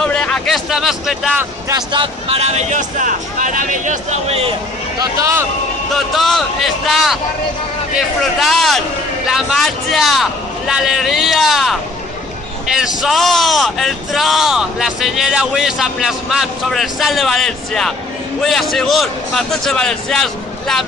sobre aquesta mascletà que ha estat meravellosa, meravellosa avui. Tothom està disfrutant la màgia, l'alegria, el so, el tro. La senyera avui s'ha plasmat sobre el salt de València. Avui ha sigut, per tots els valencians, la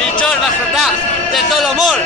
millor mascletà de tot el món.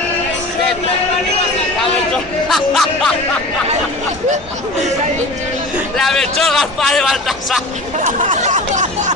La millor Gaspar de Baltasar.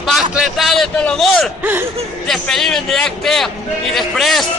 Mascletà de tot el món. Despedim en directe i després